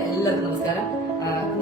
എല്ലാവർക്കും നമസ്കാരം.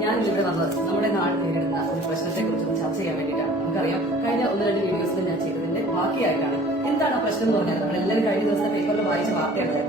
ഞാൻ ഇവിടെ വന്നത് നമ്മുടെ നാട് നേരിടുന്ന ഒരു പ്രശ്നത്തെ കുറിച്ച് ചർച്ച ചെയ്യാൻ വേണ്ടിയിട്ടാണ്. നമുക്കറിയാം, കഴിഞ്ഞ 1-2 വീഡിയോസിൽ ഞാൻ ചെയ്തതിന്റെ ബാക്കിയായിട്ടാണ്. എന്താണ് ആ പ്രശ്നം എന്ന് പറഞ്ഞാൽ, നമ്മളെല്ലാവരും കഴിഞ്ഞ ദിവസത്തെ പേപ്പറിൽ വായിച്ച വാർത്തയാണ്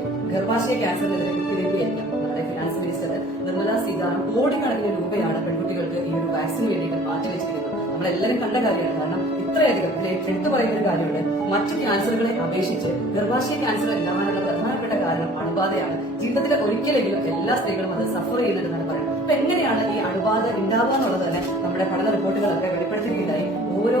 ഗർഭാശയ ക്യാൻസറിനെതിരെ കുത്തിവയ്പ്പ് യജ്ഞം. നമ്മുടെ ഫിനാൻസ് മിനിസ്റ്റർ നിർമ്മല സീതാരാമൻ കോടിക്കണക്കിന് രൂപയാണ് പെൺകുട്ടികൾക്ക് ഈ ഒരു വാക്സിന് വേണ്ടിയിട്ട് മാറ്റിവെച്ചിരിക്കുന്നത്. നമ്മളെല്ലാവരും കണ്ട കാര്യമാണ്. കാരണം ഇത്രയധികം എടുത്തു പറയുന്ന ഒരു കാര്യമുണ്ട്, മറ്റു ക്യാൻസറുകളെ അപേക്ഷിച്ച് ഗർഭാശയ ക്യാൻസർ ഉണ്ടാവാനുള്ള പ്രധാനപ്പെട്ട കാരണം അണുബാധയാണ്. ജീവിതത്തിലെ ഒരിക്കലെങ്കിലും എല്ലാ സ്ത്രീകളും അത് സഫർ ചെയ്യുന്നുണ്ടെന്നാണ് പറയുന്നത്. അപ്പൊ എങ്ങനെയാണ് ഈ അണുബാധ ഉണ്ടാവുക എന്നുള്ളത് തന്നെ നമ്മുടെ പഠന റിപ്പോർട്ടുകളൊക്കെ വെളിപ്പെടുത്തിയിട്ടുണ്ടായി. ഓരോ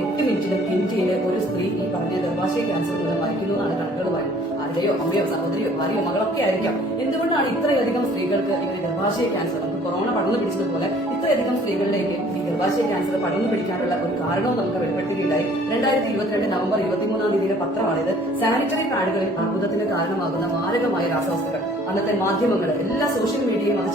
8 മിനിറ്റിലും ഇന്ത്യയിലെ ഒരു സ്ത്രീ ഈ പറഞ്ഞ ഗർഭാശയ ക്യാൻസർ മൂലം മരിക്കുന്നു എന്നാണ് കണക്കുകൾ പറയുന്നത്. ആരുടെയോ അമ്മയോ സഹോദരിയോ ഭാര്യയോ മകളൊക്കെ ആയിരിക്കാം. എന്തുകൊണ്ടാണ് ഇത്രയധികം സ്ത്രീകൾക്ക് ഇങ്ങനെ ഗർഭാശയ ക്യാൻസർ, നമുക്ക് കൊറോണ പടർന്നു പിടിച്ചതുപോലെ ഇത്രയധികം സ്ത്രീകളിലേക്ക് ഈ ഗർഭാശയ ക്യാൻസർ പടർന്നു പിടിക്കാനുള്ള ഒരു കാരണവും നമുക്ക് വെളിപ്പെടുത്തിയിട്ടുണ്ടായി. 2022 നവംബർ 23-ാം തീയതിയിലെ പത്രമാണിത്. സാനിറ്ററി പാഡുകളിൽ അർബുദത്തിന് കാരണമാകുന്ന മാരകമായ രാസവസ്തുക്കൾ. അന്നത്തെ മാധ്യമങ്ങൾ, എല്ലാ സോഷ്യൽ മീഡിയയും അത്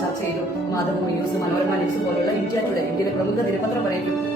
ചർച്ച ചെയ്തു. മാതൃഭൂമി ന്യൂസ്, മനോരമ ന്യൂസ് പോലെയുള്ള ഇന്ത്യ ടുഡേ, ഇന്ത്യയിലെ പ്രമുഖ ദിനപത്രം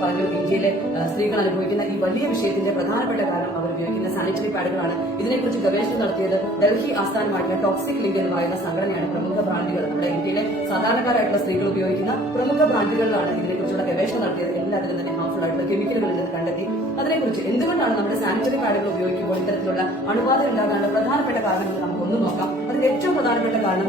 പറഞ്ഞു ഇന്ത്യയിലെ സ്ത്രീകൾ അനുഭവിക്കുന്ന ഈ വലിയ വിഷയത്തിന്റെ പ്രധാനപ്പെട്ട കാരണം അവർ ഉപയോഗിക്കുന്ന സാനിറ്ററി പാഡുകളാണ്. ഇതിനെക്കുറിച്ച് ഗവേഷണം നടത്തിയത് ഡൽഹി ആസ്ഥാനമായിട്ടുള്ള ടോക്സിക് ലിങ്ക് എന്ന് പറയുന്ന സംഘടനയാണ്. പ്രമുഖ ബ്രാൻഡുകൾ, നമ്മുടെ ഇന്ത്യയിലെ സാധാരണക്കാരായിട്ടുള്ള സ്ത്രീകൾ ഉപയോഗിക്കുന്ന പ്രമുഖ ബ്രാൻഡുകളിലാണ് ഇതിനെക്കുറിച്ചുള്ള ഗവേഷണം നടത്തിയത്. എല്ലാത്തിലും തന്നെ ഹാർംഫുൾ ആയിട്ടുള്ള കെമിക്കലുകളിൽ നിന്ന് കണ്ടെത്തി. അതിനെക്കുറിച്ച് എന്തുകൊണ്ടാണ് നമ്മുടെ സാനിറ്ററി പാഡുകൾ ഉപയോഗിക്കുമ്പോൾ ഇത്തരത്തിലുള്ള അണുബാധ ഉണ്ടാകാനുള്ള പ്രധാനപ്പെട്ട കാരണങ്ങൾ നമുക്കൊന്ന് നോക്കാം. അതിൽ ഏറ്റവും പ്രധാനപ്പെട്ട കാരണം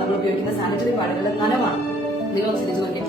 നമ്മൾ ഉപയോഗിക്കുന്ന സാനിറ്ററി പാഡുകളുടെ നനവാണ്. നിങ്ങൾ ചിന്തിച്ചു നോക്കി,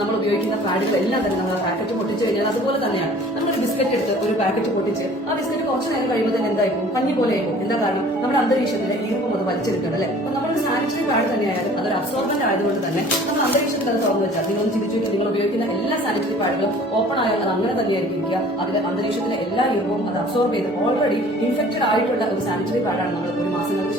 നമ്മൾ ഉപയോഗിക്കുന്ന പാഡുകൾ എല്ലാം തന്നെ നമ്മൾ പാക്കറ്റ് പൊട്ടിച്ചു കഴിഞ്ഞാൽ അതുപോലെ തന്നെയാണ്. നമ്മളൊരു ബിസ്ക്കറ്റ് എടുത്ത് ഒരു പാക്കറ്റ് പൊട്ടിച്ച് ആ ബിസ്ക്കറ്റ് കുറച്ച് നേരം കഴിയുമ്പോൾ തന്നെ എന്തായിപ്പോ പഞ്ഞി പോലെ ആയിപ്പോ. എന്താ കാരണം? നമ്മുടെ അന്തരീക്ഷത്തിലെ ഈർപ്പം അത് വലിച്ചെടുക്കണം അല്ലെ. അപ്പൊ നമ്മളൊരു സാനിറ്ററി പാഡ് തന്നെയായാലും അതൊരു അബ്സോർബന്റ് ആയതുകൊണ്ട് തന്നെ നമ്മൾ അന്തരീക്ഷത്തിൽ അത് തുറന്നു വെച്ചാൽ, നിങ്ങൾ ചിന്തിച്ചു നോക്കി, നിങ്ങൾ ഉപയോഗിക്കുന്ന എല്ലാ സാനിറ്ററി പാഡുകളും ഓപ്പൺ ആയാൽ അത് അങ്ങനെ തന്നെയായിരിക്കും ഇരിക്കുക. അതിൽ അന്തരീക്ഷത്തിലെ എല്ലാ ഈർപ്പവും അത് അബ്സോർബ് ചെയ്ത് ഓൾറെഡി ഇൻഫെക്റ്റഡ് ആയിട്ടുള്ള ഒരു സാനിറ്ററി പാഡാണ് നമ്മൾ ഒരു മാസങ്ങൾക്ക്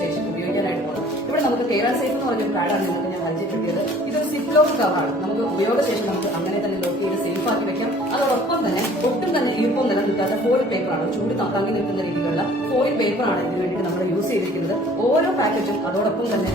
ശേഷം ഉപയോഗിക്കാനായിട്ട് പോകുന്നത്. ഇവിടെ നമുക്ക് കേരള സേഫ് എന്ന് പറഞ്ഞൊരു പാഡാണ് നിങ്ങൾക്ക് ഞാൻ പരിചയപ്പെടുത്തിയത്. ഇതൊരു സിപ്ലോക്ക് കവറാണ്. നമുക്ക് ഉപയോഗശേഷം നമുക്ക് അങ്ങനെ തന്നെ ലോക്ക് ചെയ്ത് സേഫ് ആക്കി വെക്കാം. അതോടൊപ്പം തന്നെ ഒട്ടും തന്നെ ഈർപ്പം നിലനിൽക്കാത്ത ഫോയിൽ പേപ്പറാണ്, ചൂട് തങ്ങി നിൽക്കുന്ന രീതിയിലുള്ള ഫോയിൽ പേപ്പറാണ് ഇതിന് വേണ്ടിയിട്ട് നമ്മൾ യൂസ് ചെയ്തിരിക്കുന്നത്. ഓരോ പാക്കറ്റും അതോടൊപ്പം തന്നെ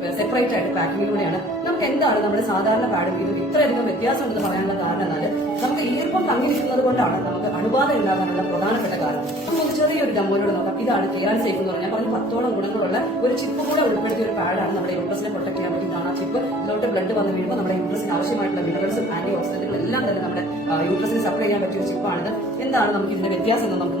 സെപ്പറേറ്റ് ആയിട്ട് പാക്കിങ്ങിലൂടെയാണ്. നമുക്ക് എന്താണ് നമ്മുടെ സാധാരണ പാഡും ഇത് ഇത്രയധികം വ്യത്യാസമുണ്ടെന്ന് പറയാനുള്ള കാരണം എന്നാൽ നമുക്ക് ഈർപ്പം തങ്ങി നിൽക്കുന്നത് കൊണ്ടാണ് നമുക്ക് അണുബാധ ഉണ്ടാകാനുള്ള പ്രധാനപ്പെട്ട കാരണം. നമുക്ക് ചെറിയൊരു ഡെമോയിലൂടെ നോക്കാം. ഇതാണ് കേരള സേഫ് എന്ന് പറഞ്ഞാൽ 10ഓളം ഗുണങ്ങളുള്ള ഒരു ചിപ്പ് കൂടെ ഉൾപ്പെടുത്തിയ ഒരു പാഡാണ്. നമ്മുടെ യൂട്രസിനെ പ്രൊട്ടക്ട് ചെയ്യാൻ പറ്റുന്നതാണ് ആ ചിപ്പ്. ഇതിലോട്ട് ബ്ലഡ് വന്ന് വീഴുമ്പോൾ നമ്മുടെ യൂട്രസിന് ആവശ്യമായിട്ടുള്ള മിനറൽസും ആന്റി ഓക്സിഡന്റുകളും എല്ലാം തന്നെ നമ്മുടെ യൂട്രസിന് സപ്ലൈ ചെയ്യാൻ പറ്റിയ ഒരു ചിപ്പാണിത്. എന്താണ് നമുക്ക് ഇതിന്റെ വ്യത്യാസം എന്ന് നമുക്ക്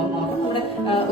നോക്കാം. നമ്മുടെ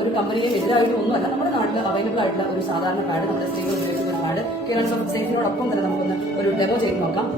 ഒരു കമ്പനിയിലും എതിരായിട്ടൊന്നുമല്ല, നമ്മുടെ നാട്ടിൽ അവൈലബിൾ ആയിട്ടുള്ള ഒരു സാധാരണ പാഡ്, നമ്മുടെ സ്ത്രീകൾ ഉപയോഗിക്കുന്ന ഒരു പാഡ്. കേരള സേഫിനോടൊപ്പം തന്നെ നമുക്കൊന്ന് ഒരു ഡെമോ ചെയ്ത് നോക്കാം.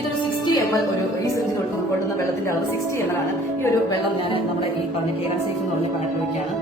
ഇതൊരു 60 ml ഈ സിറിഞ്ചിൽ കൊണ്ടുവന്ന വെള്ളത്തിന്റെ അളവ് 60 ml ആണ്. ഈ ഒരു വെള്ളം ഞാൻ നമ്മുടെ ഈ പറഞ്ഞ കേരള സേഫ് എന്ന് പറഞ്ഞ പാഡിൽ വയ്ക്കുകയാണ്.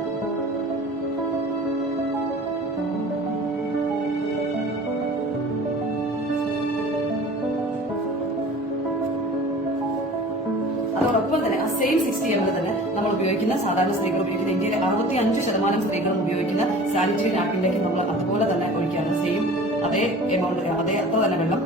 അതോടൊപ്പം തന്നെ ആ സെയിം 60 ml തന്നെ നമ്മൾ ഉപയോഗിക്കുന്ന സാധാരണ സ്ത്രീകൾ ഉപയോഗിക്കുന്ന ഇന്ത്യയിലെ 65% സ്ത്രീകളും ഉപയോഗിക്കുന്ന സാനിറ്ററി നാപ്കിനിലേക്ക് നമ്മൾ അതുപോലെ തന്നെ ഒഴിക്കുകയാണ്. സെയിം അതേ എമൗണ്ട്, അത്ര തന്നെ വെള്ളം.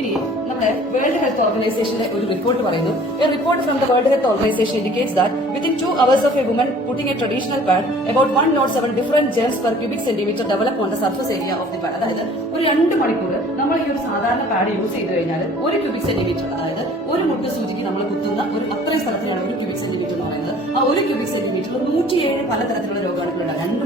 ഇനി നമ്മുടെ വേൾഡ് ഹെൽത്ത് ഓർഗനൈസേഷന്റെ ഒരു റിപ്പോർട്ട് പറയുന്നു. A report from the world health organisation indicates that within 2 hours of a woman putting a traditional pad, about 107 different germs per cubic centimeter develop on the surface area of the pad. അതായത് ഒരു 2 മണിക്കൂർ നമ്മൾ ഈ ഒരു സാധാരണ pad use ചെയ്ത് കഴിഞ്ഞാൽ 1 cubic centimetre, അതായത് ഒരു മുട്ട സൂചിക്ക് നമ്മൾ കുത്തുന്ന ഒരു അത്രയും സ്ഥലത്തിലാണ് 1 ക്യൂബിക് സെന്റിമീറ്റർ എന്ന് പറയുന്നത്. ആ 1 ക്യൂബിക് സെന്റിമീറ്ററിൽ 107 പലതരത്തിലുള്ള രോഗാണുക്കളുണ്ട് 2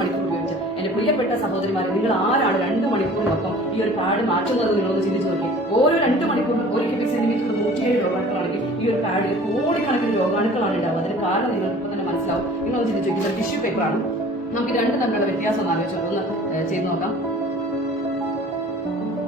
മണിക്കൂർ ഉപയോഗിച്ച്. എന്റെ പ്രിയപ്പെട്ട സഹോദരിമാരെ, നിങ്ങൾ ആരാണ് 2 മണിക്കൂറിനൊപ്പം ഈ ഒരു പാഡ് മാറ്റുന്നത്? നിങ്ങളൊന്ന് ചിന്തിച്ചു നോക്കി. ഓരോ 2 മണിക്കൂറിൽ 1 ക്യൂബിക് സെന്റിമീറ്ററിൽ 107 രോഗാണുക്കളാണെങ്കിൽ ഈ ഒരു പാഡിൽ കോടിക്കണക്കിന് രോഗാണുക്കളാണ് ഉണ്ടാവുക. അതിന് കാരണം നിങ്ങൾക്ക് ഇപ്പൊ തന്നെ മനസ്സിലാവും. നിങ്ങളൊന്ന് ചിന്തിച്ചു നോക്കി. ടിഷ്യൂ പേപ്പറാണ്. നമുക്ക് രണ്ട് തമ്മിലുള്ള വ്യത്യാസം ഒന്ന് ആലോചിച്ചു ഒന്ന് ചെയ്ത് നോക്കാം.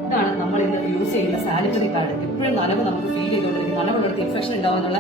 ഇതാണ് നമ്മൾ ഇന്ന് യൂസ് ചെയ്യുന്ന സാനിറ്ററി പാഡ്. ഇപ്പോഴും നനവ് നമുക്ക് ഫീൽ ചെയ്തുകൊണ്ടിരിക്കും. നനവുള്ളിടത്ത് ഇൻഫെക്ഷൻ ഉണ്ടാവുന്നുള്ള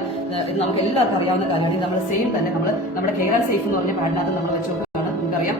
നമുക്ക് എല്ലാവർക്കും അറിയാവുന്ന കാര്യമാണ്. നമ്മൾ സെയിം തന്നെ നമ്മുടെ കേരള സേഫ് എന്ന് പറഞ്ഞ പാഡിനകത്ത് നമ്മൾ വെച്ച് നോക്കുകയാണ്. നമുക്കറിയാം.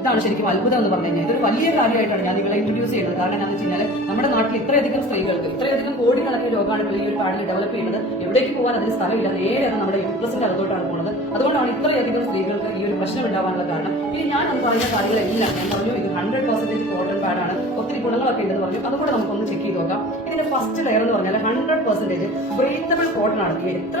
ഇതാണ് ശരിക്കും അത്ഭുതം എന്ന് പറഞ്ഞു കഴിഞ്ഞാൽ ഇതൊരു വലിയ കാര്യമായിട്ടാണ് ഞാൻ നിങ്ങളെ ഇൻട്രൊഡ്യൂസ് ചെയ്യുന്നത്. കാരണം എന്താണെന്ന് വെച്ച് കഴിഞ്ഞാൽ നമ്മുടെ നാട്ടിൽ ഇത്രയധികം സ്ത്രീകൾക്ക് ഇത്രയധികം കോടിക്കണക്കിന് രോഗാണുക്കൾ ഈ ഒരു പാഡിൽ ഡെവലപ്പ് ചെയ്യുന്നത്. എവിടേക്ക് പോകാൻ അതിന് സ്ഥലമില്ല, നേരെ നമ്മുടെ യൂട്രസിന്റെ അകത്തോട്ടാണ് പോകുന്നത്. അതുകൊണ്ടാണ് ഇത്രയധികം സ്ത്രീകൾക്ക് ഈ ഒരു പ്രശ്നം ഉണ്ടാവാനുള്ള കാരണം. ഇനി ഞാൻ പറയുന്ന കാര്യങ്ങളെല്ലാം ഞാൻ പറഞ്ഞു, ഇത് 100% കോട്ടൺ പാഡാണ്, ഒത്തിരി ഗുണങ്ങളൊക്കെ ഉണ്ടെന്ന് പറഞ്ഞു. അതുകൂടെ നമുക്കൊന്ന് ചെക്ക് ചെയ്ത് നോക്കാം. ഇതിന്റെ ഫസ്റ്റ് ലെയർ എന്ന് പറഞ്ഞാൽ 100% ബ്രീത്തബിൾ കോട്ടൺ ആണ്. എത്ര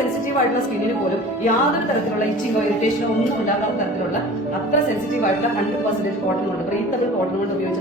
സെൻസിറ്റീവ് ആയിട്ടുള്ള സ്കിന്നിന് പോലും യാതൊരു തരത്തിലുള്ള ഇച്ചിങ്ങോ ഇറിറ്റേഷനോ ഒന്നും ഉണ്ടാകാത്ത തരത്തിലുള്ള അത്ര സെൻസിറ്റീവ് ആയിട്ടുള്ള 100% കോട്ടൺ കൊണ്ട്, ബ്രീത്തബിൾ കോട്ടൺ കൊണ്ട് ഉപയോഗിച്ച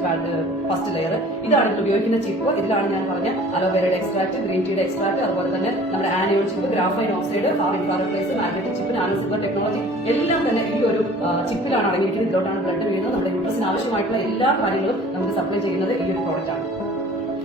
ഫസ്റ്റ് ലെയർ. ഇതാണ് ഇപ്പോൾ ഉപയോഗിക്കുന്ന ചിപ്പ്. ഇതിലാണ് ഞാൻ പറഞ്ഞ അലോവേരയുടെ എക്സ്ട്രാക്ട്, ഗ്രീൻ ടീയുടെ എക്സ്ട്രാക്ട്, അതുപോലെ തന്നെ നമ്മുടെ anion chip, graphene oxide, infrared magnetic chip, nano silver technology എല്ലാം തന്നെ ഈ ഒരു ചിപ്പിലാണ് അടങ്ങിയിരിക്കുന്നത്. ഇതിലോട്ടാണ് ബ്ലഡ് വീഴുന്നത്. നമ്മുടെ യൂട്രസിന് ആവശ്യമായിട്ടുള്ള ആയിട്ടുള്ള എല്ലാ കാര്യങ്ങളും നമുക്ക് സപ്ലൈ ചെയ്യുന്നത് ഈ ഒരു പ്രോഡക്റ്റ് ആണ്.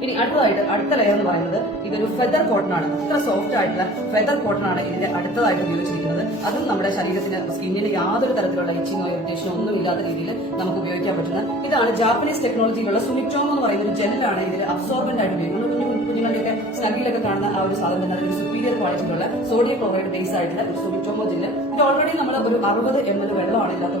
ഇനി അടുത്ത ലെയർ എന്ന് പറയുന്നത് ഇതൊരു ഫെദർ കോട്ടൺ ആണ്. അത്ര സോഫ്റ്റ് ആയിട്ടുള്ള ഫെദർ കോട്ടൺ ആണ് ഇതിന്റെ അടുത്തതായിട്ട് ഉപയോഗിച്ചിരിക്കുന്നത്. അതും നമ്മുടെ ശരീരത്തിന് സ്കിന്നിന് യാതൊരു തരത്തിലുള്ള ഇച്ചിങ്ങോ ഇറിറ്റേഷനോ ഒന്നും ഇല്ലാത്ത രീതിയിൽ നമുക്ക് ഉപയോഗിക്കാൻ പറ്റുന്ന ഇതാണ് ജാപ്പനീസ് ടെക്നോളജിയിലുള്ള സുമിറ്റോമോ എന്ന് പറയുന്ന ഒരു ജെല്ലാണ് ഇതിൽ അബ്സോർബന്റ് ആയിട്ട് ഉപയോഗിക്കുന്നത്. കുഞ്ഞുങ്ങളുടെയൊക്കെ സ്നഗിലൊക്കെ കാണുന്ന ആ ഒരു സാധനം ഒരു സുപ്പീരിയർ ക്വാളിറ്റിയുള്ള സോഡിയം ക്ലോറൈഡ് ബേസ് ആയിട്ടുള്ള ഒരു സുമിറ്റോമോ ജെല്ല്. ഇത് ഓൾറെഡി നമ്മൾ ഒരു 60 ml വെള്ളമാണ് ഇതിനകത്ത്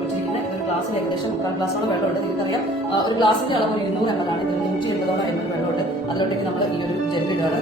വെച്ചിരിക്കുന്നത്. ഇതൊരു ഗ്ലാസ്സിൽ ഏകദേശം 3/4 ഗ്ലാസ്സോളം വെള്ളമുണ്ട്. നിങ്ങൾക്കറിയാം ഒരു ഗ്ലാസിന്റെ അളവ് 200 ml ആണ്. ഇതിൽ 180 ml വെള്ളമുണ്ട്. അതിലോട്ടേക്ക് നമ്മൾ ഈ ഒരു ജെല്ല് ഇടാണ്.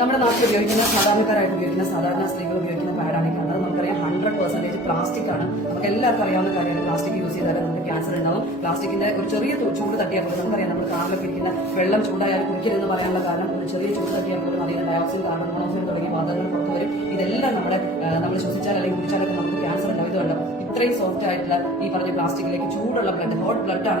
നമ്മുടെ നാട്ടിൽ ഉപയോഗിക്കുന്ന സാധാരണക്കാരായിട്ട് ഉപയോഗിക്കുന്ന സാധാരണ സ്ത്രീകൾ ഉപയോഗിക്കുന്ന പാഡാണ് കാണുന്നത്. നമുക്കറിയാം 100% പ്ലാസ്റ്റിക് ആണ്. നമുക്ക് എല്ലാവർക്കും അറിയാവുന്ന കാര്യമാണ് പ്ലാസ്റ്റിക് യൂസ് ചെയ്താൽ നമുക്ക് ക്യാൻസർ ഉണ്ടാവും. പ്ലാസ്റ്റിക്കിന്റെ ഒരു ചെറിയ ചൂട് തട്ടിയാൽ പോലും നമുക്കറിയാം നമ്മൾ കാറിലൊക്കെ ഇരിക്കുന്ന വെള്ളം ചൂടായാലും കുടിക്കരുതെന്ന് പറയാനുള്ള കാരണം ഒരു ചെറിയ ചൂട് തട്ടിയാൽ പോലും അതിന് ഡയോക്സിൻ കാർബൺ മോണോക്സൈഡ് തുടങ്ങിയ വാതകങ്ങൾ പുറത്തു വരും. ഇതെല്ലാം നമ്മൾ ശ്വസിച്ചാൽ അല്ലെങ്കിൽ കുടിച്ചാലൊക്കെ നമുക്ക് ക്യാൻസർ ഉണ്ടാവും. ഇത് കണ്ടോ ഇത്രയും സോഫ്റ്റ് ആയിട്ടുള്ള ഈ പറഞ്ഞ പ്ലാസ്റ്റിക്കിലേക്ക് ചൂടുള്ള ബ്ലഡ് ഹോട്ട് ബ്ലഡ് ആണ്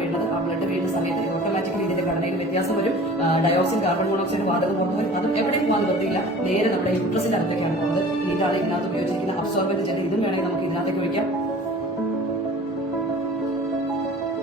വീഴുന്നത്. ആ ബ്ലഡ് വീഴുന്ന സമയത്ത് ഇത് ഓട്ടോമാറ്റിക്കലി ഇതിന്റെ ഘടനയിൽ വ്യത്യാസം വരും. ഡയോക്സിൻ കാർബൺ മോണോക്സൈഡ് വാതകം പുറത്തു വരും. അതും എവിടെയും പോകാൻ നിർത്തിയില്ല, നേരെ നമ്മുടെ യൂട്രസിന്റെ അടുത്തേക്കാണ് പോകുന്നത്. ഇതാണ് ഇതിനകത്ത് ഉപയോഗിച്ചിരിക്കുന്ന അബ്സോർബന്റ് ജെൽ. ഇതും വേണമെങ്കിൽ നമുക്ക് ഇതിനകത്തേക്ക് ഒഴിക്കാം.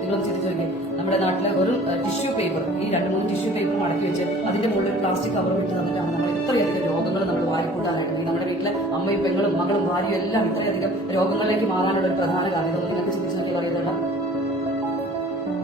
നിങ്ങളൊന്ന് ചിന്തിച്ചു, നമ്മുടെ നാട്ടിലെ ഒരു ടിഷ്യൂ പേപ്പർ, ഈ 2-3 ടിഷ്യൂ പേപ്പർ മടക്കി വെച്ച് അതിന്റെ മുകളിൽ പ്ലാസ്റ്റിക് കവർ ഇട്ട് തന്നിട്ടാണ് നമ്മൾ ഇത്രയധികം രോഗങ്ങൾ നമ്മൾ വായിക്കൂട്ടാനായിട്ട്. നമ്മുടെ വീട്ടിലെ അമ്മയും പെങ്ങളും മകളും ഭാര്യയും എല്ലാം ഇത്രയധികം രോഗങ്ങളിലേക്ക് മാറാനുള്ള ഒരു പ്രധാന കാരണം ഇതൊന്നും നിങ്ങൾക്ക് ചിന്തിച്ചു നോക്കി അറിയുന്നുണ്ട്.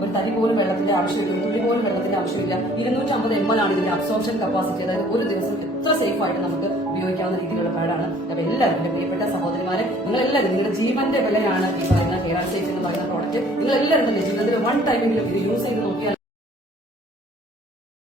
ഒരു തരി പോലും വെള്ളത്തിന്റെ ആവശ്യമില്ല, ഒരു തുള്ളി പോലും വെള്ളത്തിന്റെ ആവശ്യമില്ല. 250 ml ആണ് ഇതിന്റെ അബ്സോർപ്ഷൻ കപ്പാസിറ്റി. അതായത് ഒരു ദിവസം എത്ര സേഫ് ആയിട്ട് നമുക്ക് ഉപയോഗിക്കാവുന്ന രീതിയിലുള്ള പാഡാണ്. അപ്പൊ എല്ലാവരും എന്റെ പ്രിയപ്പെട്ട സഹോദരിമാരെ, നിങ്ങളെല്ലാവരും നിങ്ങളുടെ ജീവന്റെ വിലയാണ് ഈ പറയുന്ന ഹെയർ ആൻഡ് സേഫ് എന്ന് പറയുന്ന പ്രോഡക്റ്റ്. നിങ്ങളെല്ലാവരും തന്നെ ജീവിതത്തിൽ 1 ടൈമെങ്കിലും ഇത് യൂസ് ചെയ്ത് നോക്കിയാൽ